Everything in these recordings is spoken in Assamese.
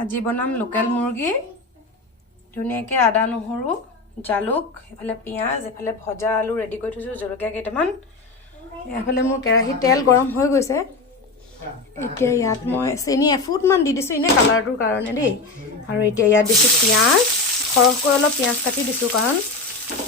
আজি বনাম লোকেল মুৰ্গী ধুনীয়াকৈ আদা নহৰু জালুক এফালে পিঁয়াজ এফালে ভজা আলু ৰেডি কৰি থৈছোঁ জলকীয়া কেইটামান এফালে মোৰ কেৰাহীত তেল গৰম হৈ গৈছে এতিয়া ইয়াত মই চেনি এফুটমান দি দিছোঁ এনে কালাৰটোৰ কাৰণে দেই আৰু এতিয়া ইয়াত দিছোঁ পিঁয়াজ সৰহকৈ অলপ পিঁয়াজ কাটি দিছোঁ কাৰণ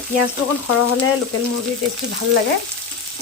পিঁয়াজটো অকণ সৰহ হ'লে লোকেল মুৰ্গীৰ টেষ্টটো ভাল লাগে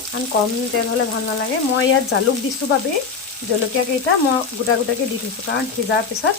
কাৰণ কম তেল হ'লে ভাল নালাগে মই ইয়াত জালুক দিছোঁ বাবেই জলকীয়া কেইটা মই গোটা গোটাকৈ দি থৈছোঁ কাৰণ সিজাৰ পিছত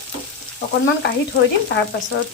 অকণমান কাঢ়ি থৈ দিম তাৰপাছত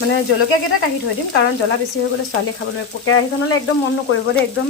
মানে জলকীয়া কেইটা কাঢ়ি থৈ দিম কাৰণ জ্বলা বেছি হৈ গ'লে ছোৱালীয়ে খাব নোৱাৰে কেৰাহীখনলৈ একদম মন নকৰিব দেই একদম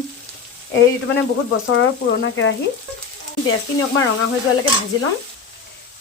এইটো মানে বহুত বছৰৰ পুৰণা কেৰাহী পিঁয়াজখিনি অকণমান ৰঙা হৈ যোৱালৈকে ভাজি ল'ম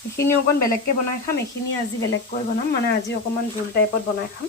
এইখিনি অকণ বেলেগকৈ বনাই খাম এইখিনি আজি বেলেগকৈ বনাম মানে আজি অকণমান জোল টাইপত বনাই খাম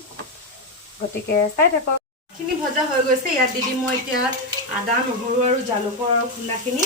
গতিকে চাই থাকক এইখিনি ভজা হৈ গৈছে ইয়াত দি দিম মই এতিয়া আদা নহৰু আৰু জালুকৰ খুন্দাখিনি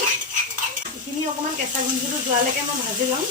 এইখিনি অকণমান কেঁচা গোন্ধটো যোৱালৈকে মই ভাজি ল'ম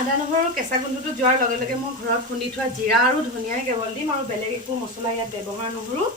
আদা নহৰু কেঁচা গোন্ধটো যোৱাৰ লগে লগে মই ঘৰত খুন্দি থোৱা জিৰা আৰু ধনিয়াই কেৱল দিম আৰু বেলেগ একো মছলা ইয়াত ব্যৱহাৰ নকৰোঁ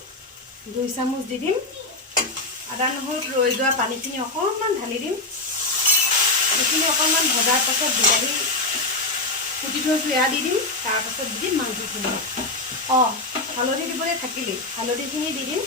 2 চামুচ দি দিম আদা নহৰুত ৰৈ যোৱা পানীখিনি অকণমান ঢালি দিম এইখিনি অকণমান ভজাৰ পাছত বিলাহী কুটি থৈছোঁ এয়া দি দিম তাৰপাছত দি দিম মাংসখিনি হালধি দিবলৈ থাকিলেই হালধিখিনি দি দিম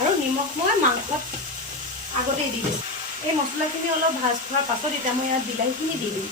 আৰু নিমখ মই মাংসত আগতেই দি দিম এই মছলাখিনি অলপ ভাজ খোৱাৰ পাছত এতিয়া মই ইয়াত বিলাহীখিনি দি দিম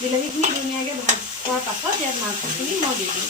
বিলাহীখিনি ধুনীয়াকৈ ভাজ খোৱাৰ পাছত ইয়াত মাংসখিনি মই দি দিম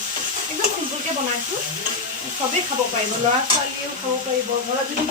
একদম চিম্পুলকৈ বনাইছোঁ চবেই খাব পাৰিব ল'ৰা ছোৱালীয়েও খাব পাৰিব ঘৰত যদি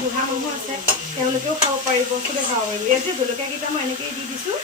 বুঢ়া মানুহ আছে তেওঁলোকেও খাব পাৰিব চবেই খাব পাৰিব ইয়াত যে জলকীয়াকেইটা মই এনেকৈয়ে দি দিছোঁ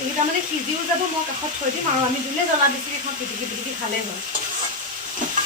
এইকেইটা মানে সিজিও যাব মই কাষত থৈ দিম আৰু আমি যোনে জ্বলা বেছিকৈ খাওঁ পিটিকি পিটিকি খালেই হয়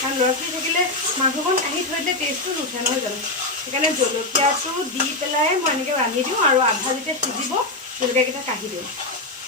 কাৰণ ল'ৰা ছোৱালী থাকিলে মাংসকণ কাঢ়ি থৈ দিলে টেষ্টটো নুঠে নহয় জানো সেইকাৰণে জলকীয়াটো দি পেলাই মই এনেকৈ ৰান্ধি দিওঁ আৰু আধা যেতিয়া সিজিব জলকীয়াকেইটা কাঢ়ি দিওঁ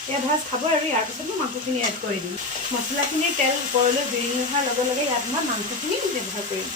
ইয়াত ভাজ খাব আৰু ইয়াৰ পিছত মই মাংসখিনি এড কৰি দিম মছলাখিনিৰ তেল ওপৰলৈ বিৰিঙি অহাৰ লগে লগে ইয়াত মই মাংসখিনি ব্যৱহাৰ কৰিম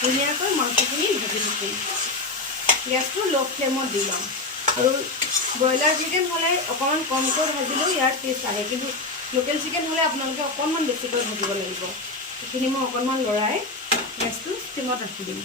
ধুনীয়াকৈ মাংসখিনি ভাজি থাকিম গেছটো ল' ফ্লেমত দি ল'ম আৰু ব্ৰইলাৰ চিকেন হ'লে অকণমান কমকৈ ভাজিলেও ইয়াৰ টেষ্ট আহে কিন্তু লোকেল চিকেন হ'লে আপোনালোকে অকণমান বেছিকৈ ভাজিব লাগিব এইখিনি মই অকণমান লৰাই গেছটো ষ্টিমত ৰাখি দিম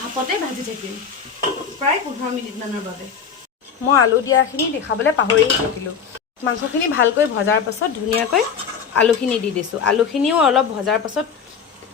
ভাপতে ভাজি থাকিম প্ৰায় 15 মিনিটমানৰ বাবে মই আলু দিয়াখিনি দেখাবলৈ পাহৰি থাকিলোঁ মাংসখিনি ভালকৈ ভজাৰ পাছত ধুনীয়াকৈ আলুখিনি দি দিছোঁ আলুখিনিও অলপ ভজাৰ পাছত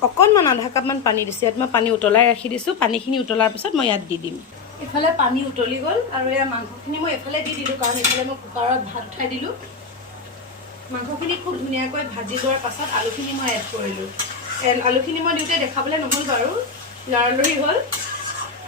অকণমান আধা কাপমান পানী দিছোঁ ইয়াত মই পানী উতলাই ৰাখি দিছোঁ পানীখিনি উতলাৰ পিছত মই ইয়াত দি দিম এইফালে পানী উতলি গ'ল আৰু এয়া মাংসখিনি মই এইফালে দি দিলোঁ কাৰণ এইফালে মই কুকাৰত ভাত উঠাই দিলোঁ মাংসখিনি খুব ধুনীয়াকৈ ভাজি লোৱাৰ পাছত আলুখিনি মই এড কৰিলোঁ আলুখিনি মই দিওঁতে দেখাবলৈ নহ'ল বাৰু লৰালৰি হ'ল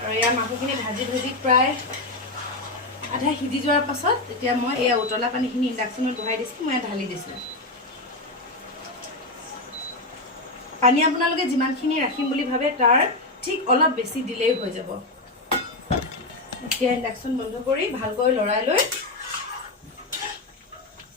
আৰু এয়া মাংসখিনি ভাজি ভাজি প্ৰায় আধা সিজি যোৱাৰ পাছত এতিয়া মই এয়া উতলা পানীখিনি ইণ্ডাকশ্যনত বহাই দিছোঁ মই ঢালি দিছোঁ পানী আপোনালোকে যিমানখিনি ৰাখিম বুলি ভাবে তাৰ ঠিক অলপ বেছি দিলেই হৈ যাব এতিয়া ইণ্ডাকশ্যন বন্ধ কৰি ভালকৈ লৰাই লৈ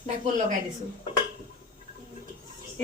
ঢাকোন লগাই দিছোঁ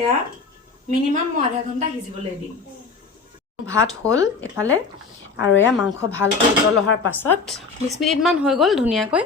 এয়া মিনিমাম মই আধা ঘণ্টা সিজিবলৈ দিম ভাত হ'ল এফালে আৰু এয়া মাংস ভালকৈ উতল অহাৰ পাছত 20 মিনিটমান হৈ গ'ল ধুনীয়াকৈ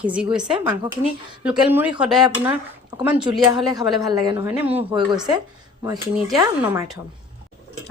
সিজি গৈছে মাংসখিনি লোকেল মুৰ্গী সদায় আপোনাৰ অকণমান জুলীয়া হ'লে খাবলৈ ভাল লাগে নহয়নে মোৰ হৈ গৈছে মই এইখিনি এতিয়া নমাই থ'ম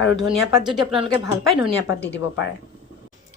আৰু ধনিয়া পাত যদি আপোনালোকে ভাল পায় ধনিয়া পাত দি দিব পাৰে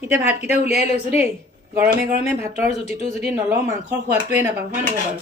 এতিয়া ভাতকেইটা উলিয়াই লৈছোঁ দেই গৰমে গৰমে ভাতৰ জুতিটো যদি নলওঁ মাংসৰ সোৱাদটোৱে নাপাওঁ হয় নহয় বাৰু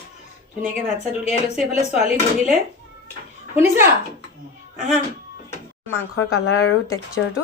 ধুনীয়াকৈ ভাত চাত উলিয়াই লৈছোঁ এইফালে ছোৱালী বহিলে শুনিছা আহা মাংসৰ কালাৰ আৰু টেক্সচাৰটো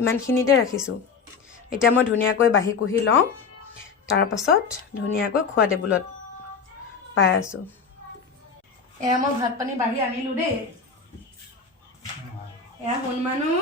ইমানখিনিতে ৰাখিছোঁ এতিয়া মই ধুনীয়াকৈ বাঢ়ি কুহি লওঁ তাৰপাছত ধুনীয়াকৈ খোৱা টেবুলত পাই আছোঁ এয়া মই ভাত পানী বাঢ়ি আনিলোঁ দেই এয়া শুনমানো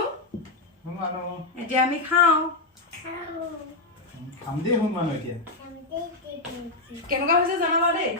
এতিয়া আমি খাওঁ কেনেকুৱা হৈছে জনাবা দেই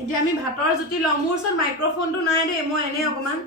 এতিয়া আমি ভাতৰ জুতি লওঁ মোৰ ওচৰত মাইক্ৰফোনটো নাই দেই মই এনেই অকণমান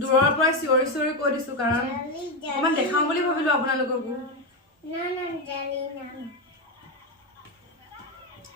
দূৰৰ পৰা চিঞৰি চিঞৰি কৈ দিছোঁ কাৰণ অকণমান দেখাওঁ বুলি ভাবিলোঁ আপোনালোককো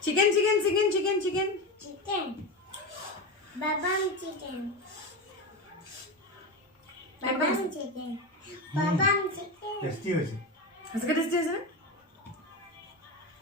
chicken chicken chicken chicken chicken chicken বাবাম চিকেন বাবাম চিকেন বাবাম চিকেন টেষ্টি হৈছে সঁচাকৈ টেষ্টি হৈছে নে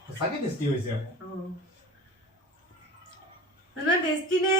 সঁচাকৈ টেষ্টি হৈছে টেষ্টি নে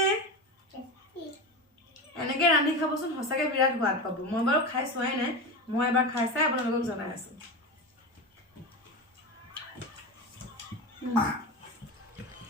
এনেকৈ ৰান্ধি খাবচোন সঁচাকৈ বিৰাট সোৱাদ পাব মই বাৰু খাই চোৱাই নাই মই এবাৰ খাই চাই আপোনালোকক জনাই আছোঁ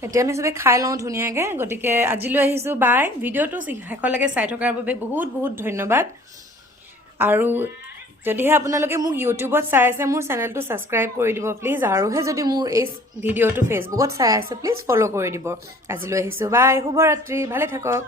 এতিয়া আমি চবে খাই লওঁ ধুনীয়াকৈ গতিকে আজিলৈ আহিছোঁ বাই ভিডিঅ'টো শেষলৈকে চাই থকাৰ বাবে বহুত বহুত ধন্যবাদ আৰু যদিহে আপোনালোকে মোক ইউটিউবত চাই আছে মোৰ চেনেলটো ছাবস্ক্ৰাইব কৰি দিব প্লিজ আৰুহে যদি মোৰ এই ভিডিঅ'টো ফেচবুকত চাই আছে প্লিজ ফ'ল' কৰি দিব আজিলৈ আহিছোঁ বাই শুভৰাত্ৰি ভালে থাকক